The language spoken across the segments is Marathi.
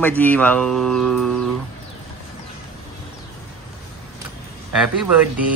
माझी माऊ. Happy birthday.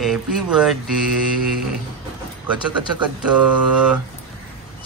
Happy birthday. कच कच कच.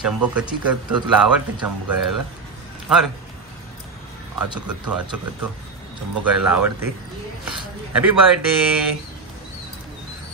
चंबो कची करतो. तुला आवडते चंबो करायला? अरे आचो करतो. चंबो करायला आवडते. Happy birthday.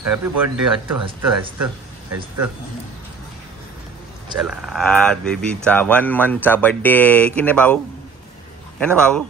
Happy birthday. हसत. चला आज बेबीचा 1 मंथचा बर्थडे की नाही भाऊ? है ना भाऊ?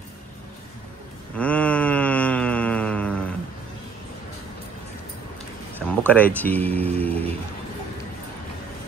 शंभू करायची.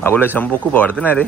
बाबूला शंभू खूप आवडते ना रे.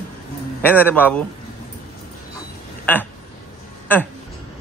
है ना रे बाबू?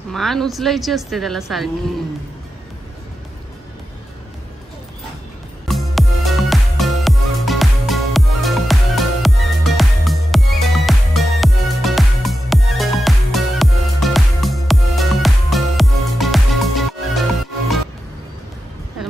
मान उचलायची असते त्याला सारखी.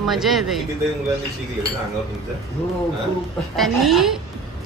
मजा येते. त्यांनी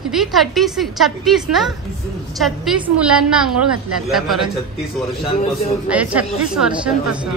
किती 36 ना 36 मुलांना आंघोळ घातल्या आतापर्यंत. 36 वर्षांपासून. 36 वर्षांपासून.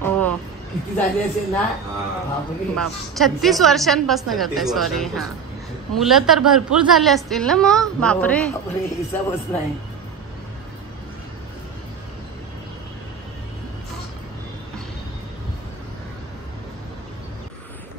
हो किती झाली असेल ना. 36 वर्षांपासून करताय. सॉरी. हा मुलं तर भरपूर झाले असतील ना मग. बापरे हिसाबच नाही.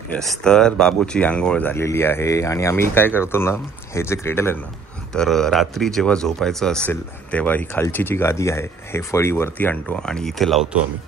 यस. तर बाबूची आंघोळ झालेली आहे आणि आम्ही काय करतो ना, हे जे क्रेडल आहे ना, तर रात्री जेव्हा झोपायचं असेल तेव्हा ही खालची जी गादी आहे हे फळीवरती आणतो आणि इथे लावतो आम्ही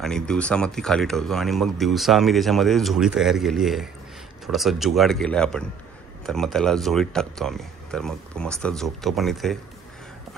आणि दिवसा मग ती खाली ठेवतो आणि मग दिवसा आम्ही त्याच्यामध्ये झोळी तयार केली आहे. थोडासा जुगाड केला आहे आपण. तर मग त्याला झोळीत टाकतो आम्ही. तर मग तो मस्त झोपतो पण इथे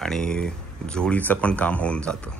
आणि झोळीचं पण काम होऊन जातं.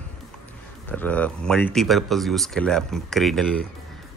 तर मल्टीपर्पज यूज केलं आहे आपण क्रेडल.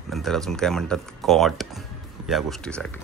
नंतर अजून काय म्हणतात कॉट या गोष्टीसाठी.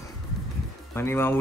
मनी माऊ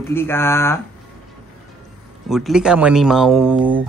उठली का मनी माऊ?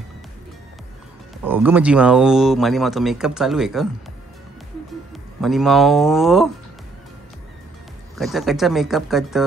ग माझी माऊ. मनी माऊचा मेकअप चालू आहे का? मनी माऊ कचा मेकअप करत.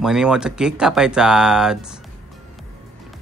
मनी माऊचा केक कापायचा आज.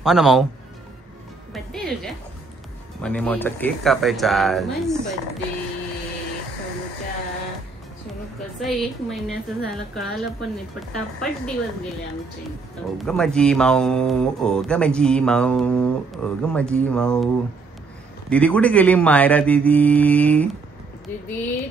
हो ना माऊ? मनी माऊचा केक कापायचा आज. कसं 1 महिन्याचं झालं कळालं पण नाही. पटापट दिवस गेले आमचे. ओ ग माझी माऊ. दीदी कुठे गेली? मायरा दीदी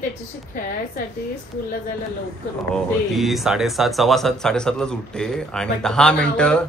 त्याच्याशी खेळायसाठी स्कूलला जायला लवकर. हो ती 7:30 7:15 उठते आणि 10 मिनिटं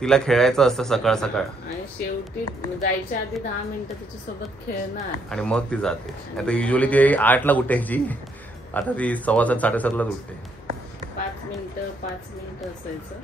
तिला खेळायचं असतं सकाळ आणि शेवटी जायच्या आधी 10 मिनिटं तिच्यासोबत खेळणार आणि मग ती जाते. आता युजली ती 8ला उठायची. आता ती 7:15 7:30 उठते. 5 मिनिटं असायचं.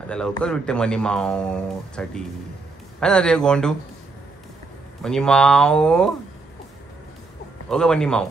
आता लवकर उठते मनी माऊ साठी. है ना रे गोंडू? मनी माऊ. हो ग मनी माऊ.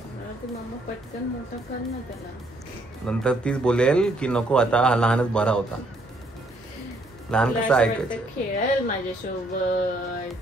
मम्मा पटकन मोठा कर ना त्याला. नंतर तीच बोलेल की नको आता हा लहानच बरा होता. लहान कसं ऐकायचं. खेळ माझ्यासोबत.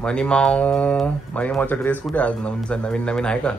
मनी माऊचा ड्रेस कुठे आज? नवीन आहे का?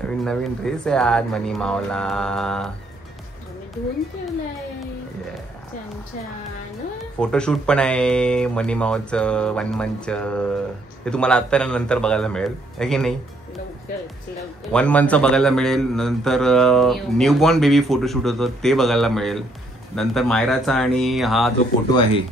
नवीन ड्रेस आहे आज मनी माऊला. फोटोशूट पण आहे मनी माऊचं 1 मंथचं. ते तुम्हाला आता नंतर बघायला मिळेल आहे की नाही? 1 मंथचं बघायला मिळेल. नंतर न्यूबॉर्न बेबी फोटोशूट होतं ते बघायला मिळेल. नंतर मायराचा आणि हा जो फोटो आहे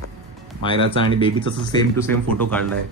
मायराचा आणि बेबीचा सेम टू सेम फोटो काढलाय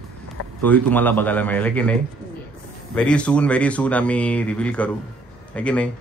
तोही तुम्हाला बघायला मिळेल की नाही? व्हेरी सून आम्ही रिव्हील करू आहे की नाही?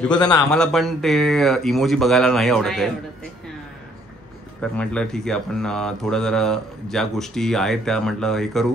बिकॉज ना आम्हाला पण ते इमोजी बघायला नाही आवडत आहे. तर म्हटलं ठीक आहे आपण थोडं जरा ज्या गोष्टी आहेत त्या म्हटलं हे करू.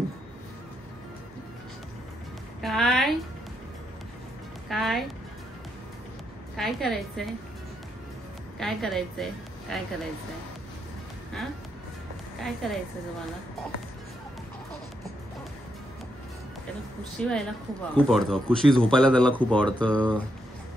काय करायचंय? काय करायचंय तुम्हाला? त्याला खुशी व्हायला खूप आवडतं. खुशी झोपायला त्याला खूप आवडतं.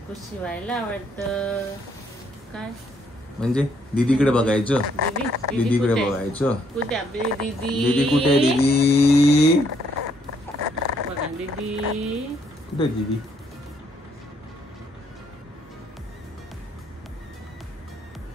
खुशी व्हायला आवडतं. काय म्हणजे दीदीकडे बघायचं. दीदीकडे बघायचं. कुठे आपली दीदी कुठे आहे? दीदी बघा. दीदी कुठे? दीदी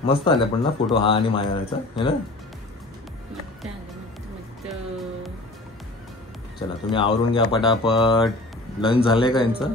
मस्त आल्या पण ना फोटो हा आणि मायाचा है ना. चला तुम्ही आवरून घ्या पटापट. लंच झालंय का यांचं?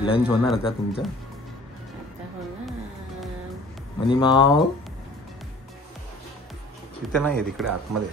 लंच होणार का तुमचं? मनी माव तिथे नाही, तिकडे आतमध्ये.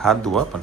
हात धुवा पण.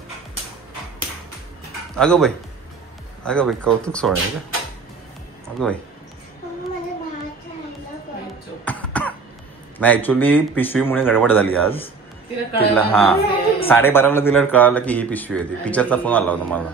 अगं बाई कौतुक सोडाय का? अगं बाई नाही, ऍक्च्युली पिशवीमुळे गडबड झाली आज तिला. हा 12:30 तिला कळालं की ही पिशवी आहे. टीचरचा फोन आला होता मला.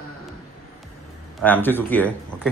आमची चुकी आहे. ओके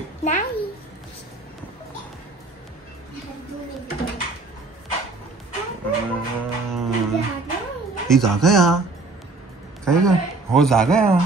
ही जागा आहे काय का? हो जागा आहे.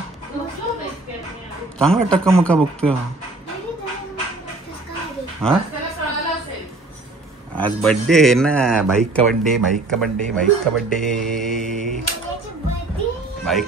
चांगला टक्का मका बघतोय हा. आज बर्थडे आहे ना. भाईक का बर्थडे. ए भाईक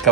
का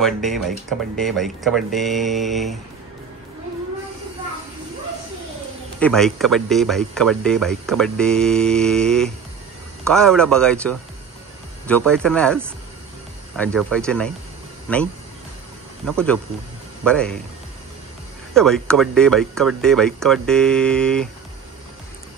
बर्थडे. काय एवढा बघायचं? झोपायचं नाही आज झोपायचं नाही नको झोपू. बरं आहे. ए भाईक का बर्थडे.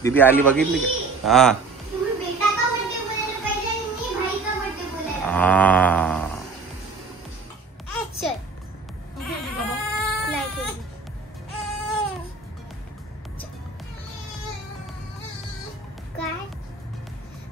दीदी आली बघितली का? हा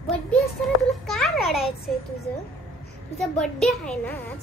बर्थडे असताना तुला काय रडायचंय? तुझा बर्थडे आहे ना आज.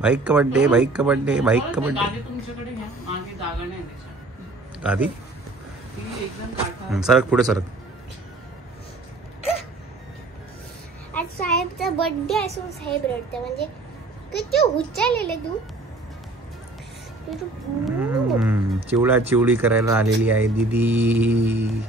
भाईक का बर्थडे. दादी सरक पुढे सरक. आज साहेबचा बर्थडे असून साहेब रडते म्हणजे किती हुच्चालेले तू. चिवडी करायला आलेली आहे दीदी.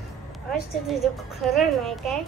आज तर तुझं खरं नाही काय.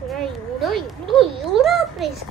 तुला एवढं प्रेस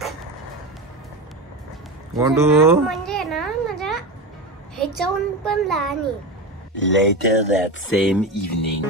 म्हणजे ना माझ्या ह्याच्याहून पण लहान आहे. Later that same evening.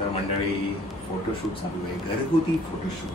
तर मंडळी फोटोशूट चालू आहे. घरगुती फोटोशूट.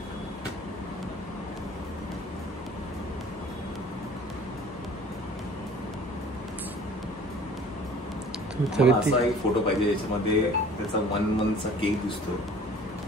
असा एक फोटो पाहिजे ज्याच्यामध्ये त्याचा 1 monthचा केक दिसतो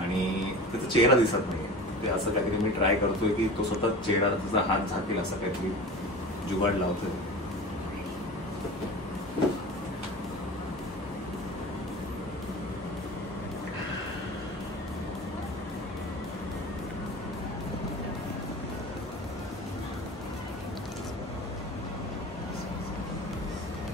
आणि त्याचा चेहरा दिसत नाही. ते असं काहीतरी मी ट्राय करतोय की तो स्वतः चेहरा त्याचा हात झाकेल असं काहीतरी जुगाड लावतोय.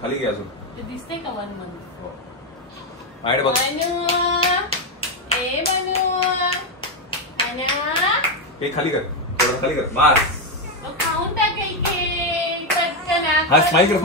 खाली घ्या अजून दिसते का 1 month. माहिती बघ. केक खाली कर. थोडं खाली कर. बस. खाऊन टाकेल केक. हा स्माइल कर.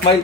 Smile.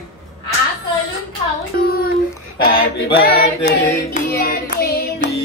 Happy birthday dear baby.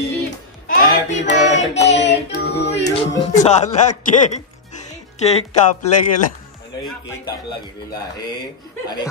Happy birthday to you. झाला केक कापला गेला. केक कापला गेलेला आहे आणि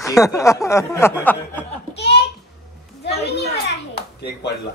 केक पडला.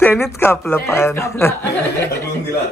त्यानेच कापला पायाने. दिला.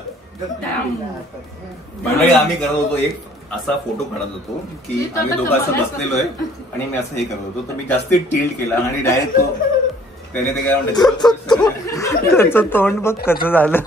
मंडळी आम्ही करत होतो एक असा फोटो काढत होतो की आम्ही दोघं असं बसलेलो आहे आणि मी असं हे करत होतो. तर मी जास्ती टिल्ट केला आणि डायरेक्ट तो त्याने ते काय म्हणतात त्याचं तोंड बघ कसं झालं.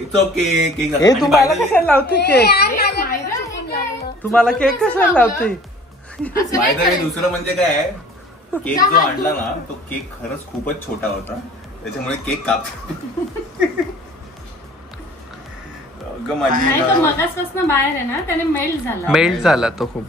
It's okay. केक हे तुम्हाला कशाला लावते केक? तुम्हाला केक कशाला लावते? माहिती दुसरं म्हणजे काय केक जो आणला ना तो केक खरंच खूपच छोटा होता, त्याच्यामुळे केक काप नाही तो मगासपासून बाहेर आहे ना, त्याने मेल्ट झाला तो खूप,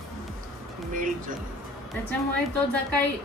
त्याच्यामुळे तो जर काही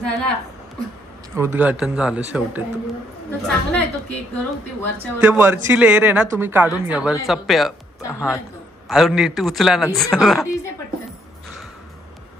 झाला उद्घाटन झालं शेवटी. तो चांगला आहे तो केक. करू ते वरची लेअर आहे ना, तुम्ही काढून घ्या वरचा हा नीट उचला ना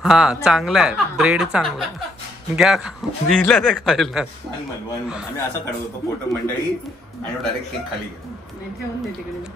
हा चांगला आहे ब्रेड, चांगला घ्या दिला ते खायला. आम्ही असं काढत होतो फोटो मंडळी आणि डायरेक्ट केक खाली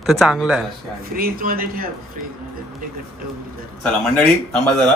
तर चांगलं आहे. फ्रीज मध्ये ठेव, फ्रीज मध्ये म्हणजे घट्ट होईल. चला मंडळी थांबा जरा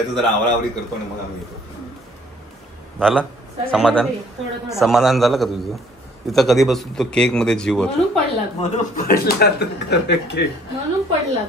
इथं जरा आवराआवरी करतो आणि मग आम्ही येतो. झाला समाधान झालं का तुझं? तिथं कधीपासून तो केक मध्ये जीव होता. म्हणून पडला.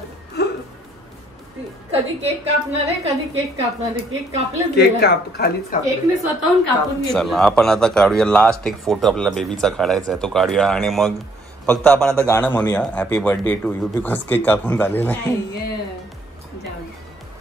कधी केक कापणार आहे, कधी केक कापणार आहे. केक कापले, केक खालीच केकने स्वतःहून कापून घेतला. चला आपण आता काढूया लास्ट एक फोटो आपल्याला बेबीचा काढायचा आहे, तो काढूया आणि मग फक्त आपण आता गाणं म्हणूया happy birthday to you, because cake कापून झालेला आहे.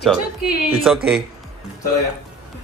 चल इट्स ओके.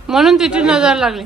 म्हणून तिची नजर लागली.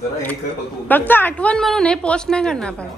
जरा हे कर बघू. फक्त आठवण म्हणून हे पोस्ट नाही करणार पाहिजे.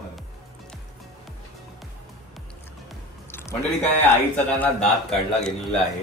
मंडळी काय आईचा गाणं दात काढला गेलेला आहे,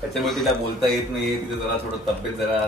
त्याच्यामुळे तिला बोलता येत नाही. तिचं जरा थोडं तब्येत जरा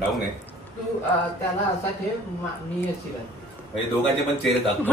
डाऊन आहे. तू त्याला असा ठेव, मी अशी म्हणजे दोघांचे पण चेहरे दाखवतो.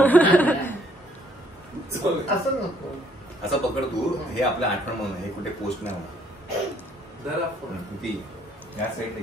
असं नको, असं पकड तू. हे आपलं आठवण म्हणून हे कुठे पोस्ट नाही होणार. ती या साईड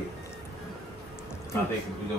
तुझ्या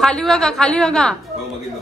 खाली बघा, खाली बघा. बघितलं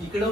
इकडं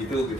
इथे होती.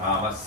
हा बस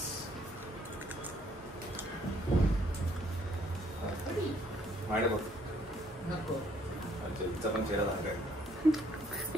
माडे बघ. अच्छा इथचा पण चेहरा दाखवायचा.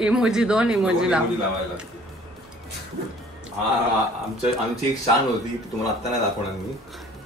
इमोजी, दोन इमोजी लावायला लागते. आमची एक शान होती, तुम्हाला आता नाही दाखवणार मी.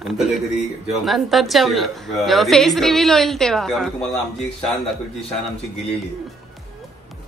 नंतर काहीतरी जेव्हा फेस रिव्हील होईल तेव्हा मी तुम्हाला आमची एक शान दाखवेल. जी शान आमची गेलेली आहे.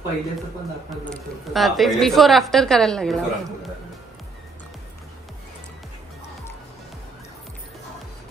पहिल्याचं पण दाखवलं, तेच बिफोर आफ्टर करायला लागेल.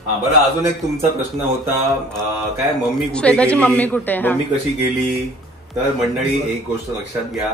हा बरं, अजून एक तुमचा प्रश्न होता काय, मम्मी कुठे गेली, मम्मी कशी गेली? तर मंडळी एक गोष्ट लक्षात घ्या,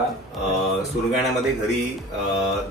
सुरगाण्यामध्ये घरी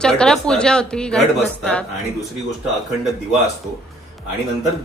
चक्र पूजा होती, घट बसतात आणि दुसरी गोष्ट अखंड दिवा असतो आणि नंतर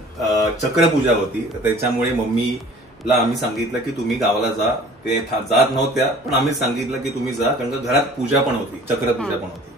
चक्रपूजा होती. त्याच्यामुळे मम्मीला आम्ही सांगितलं की तुम्ही गावाला जा. ते जात नव्हत्या पण आम्ही सांगितलं की तुम्ही जा, कारण का घरात पूजा पण होती, चक्रपूजा पण होती.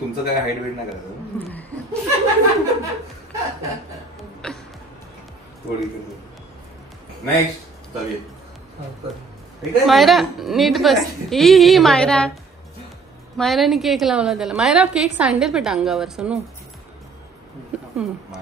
तुमचं काय हाईट वेट नाही करायचं. नेक्स्ट मायरा नीट बस. ही मायराने केक लावला त्याला. मायरा केक सांडेल बेटा अंगावर. सोनू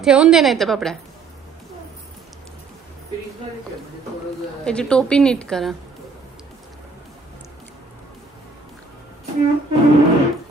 ठेवून दे, नाही तर पापड्या. त्याची टोपी नीट करा.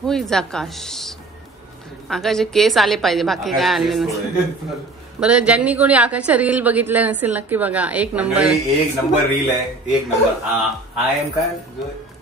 होईज आकाशचे केस आले पाहिजे, बाकी काय आले नसते. बरं, ज्यांनी कोणी आकाशच्या रील बघितल्या नसेल नक्की बघा. एक नंबर रील आहे, एक नंबर. आय एम काय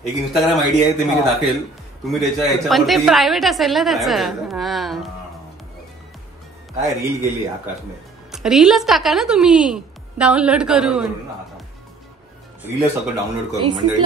एक इंस्टाग्राम आयडी आहे, ते मी दाखवेल. तुम्ही त्याच्या पण ते प्रायव्हेट असेल ना त्याचं. काय रील गेली आकाशने. रीलच टाका ना तुम्ही डाउनलोड करून. रील सगळं डाउनलोड करून मंडळी.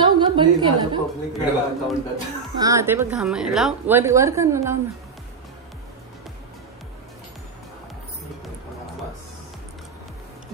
हा ते बघ घाम लाव, वर कर ना, लाव ना.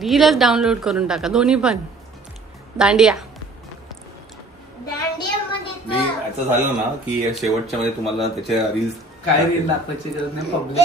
रीलच डाउनलोड करून टाका, दोन्ही पण. दांडिया मी असं झालं ना की शेवटच्या मध्ये तुम्हाला त्याच्या रील्स काय रील दाखवायची गरज नाही, पब्लिक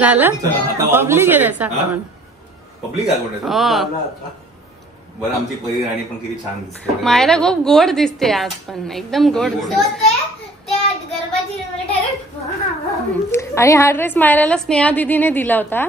झालं. पब्लिक आहे त्याचा अकाउंट. Public account. बरं, आमची परी राणी पण किती छान दिसते. मायरा खूप गोड दिसते आज, पण एकदम गोड दिसते. आणि हा ड्रेस मायराला स्नेहा दीदीने दिला होता,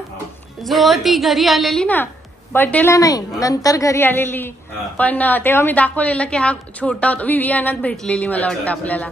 जो ती घरी आलेली ना, बर्थडेला नाही, नंतर घरी आलेली. पण तेव्हा मी दाखवलेला की हा छोटा होता. विवियानात भेटलेली मला वाटतं आपल्याला,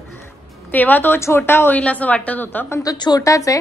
तेव्हा तो छोटा होईल असं वाटत होतं, पण तो छोटाच आहे.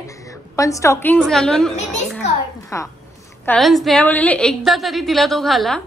पण स्टॉकिंग घालून, हा, कारण स्नेहा बोलली एकदा तरी तिला तो घाला,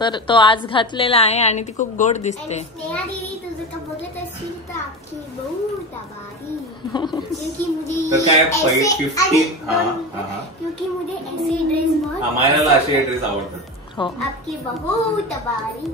तर तो आज घातलेला आहे आणि ती खूप गोड दिसते. स्नेहा दीदी तुझं का बोलत असेल तर आपकी बहुत आभारी क्योंकि मुझे तर काय ऐसे 15 क्योंकि मुझे ऐसे ड्रेस बहुत मायराला असे ड्रेस आवडतात. हो. आपकी बहुत आभारी.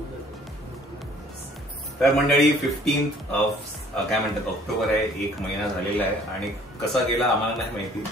तर मंडळी 15 काय म्हणतात ऑक्टोबर आहे, 1 महिना झालेला आहे आणि कसा गेला आम्हाला नाही माहिती.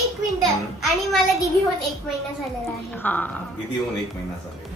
एक मिनिट, आणि मला दीदी होऊन 1 महिना झालेला आहे. हा किती होऊन 1 महिना झालेला.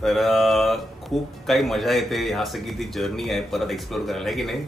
तर खूप काही मजा येते. ह्या सगळी ती जर्नी आहे परत एक्सप्लोर करायला, आहे की नाही.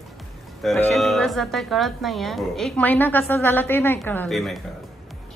तर कसे दिवस जात आहे कळत नाहीये. हो. 1 महिना कसा झाला ते नाही ते कळलं. नाही कळलं.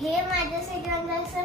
हे माझ्यासाठी म्हणजे असं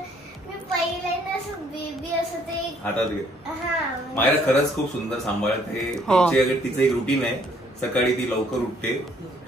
मी पहिल्यांदा असं बेबी असं ते आता ते हा मायरा खरंच खूप सुंदर सांभाळते. हो. तिचं एक रुटीन आहे. सकाळी ती लवकर उठते,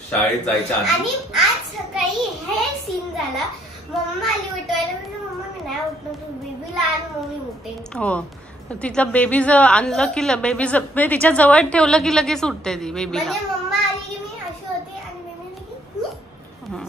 शाळेत जायच्या आधी. आणि आज सकाळी हे सीन झाला. मम्मा आली उठवायला, म्हणजे मम्मा मी नाही उठलो, तू बेबीला आण मग मी उठेन. हो. तर तिला बेबी आणलं की बेबी तिच्या जवळ ठेवलं की लगेच उठते ती बेबीला. म्हणजे मम्मा आली की मी अशी होते आणि बेबी आली की मी.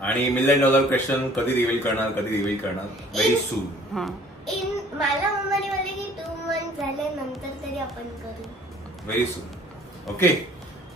आणि $1 million क्वेश्चन कधी रिव्हील करणार, कधी रिव्हील करणार, व्हेरी सून. मला मम्माने बोलले की 2 months झाले नंतर तरी आपण करू. Very soon. ओके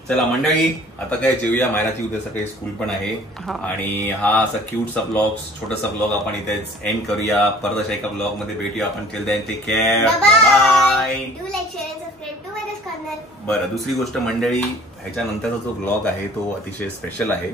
चला मंडळी, आता काय जेवूया. मायराची उद्या सकाळी स्कूल पण आहे आणि हा असा क्यूटचा ब्लॉग, छोटासा ब्लॉग आपण इथेच एंड करूया. परत अशा एका ब्लॉग मध्ये भेटूया आपण. Till then take care, bye. Do like share and subscribe to my channel. बरं, दुसरी गोष्ट मंडळी, ह्याच्यानंतरचा जो ब्लॉग आहे तो अतिशय स्पेशल आहे.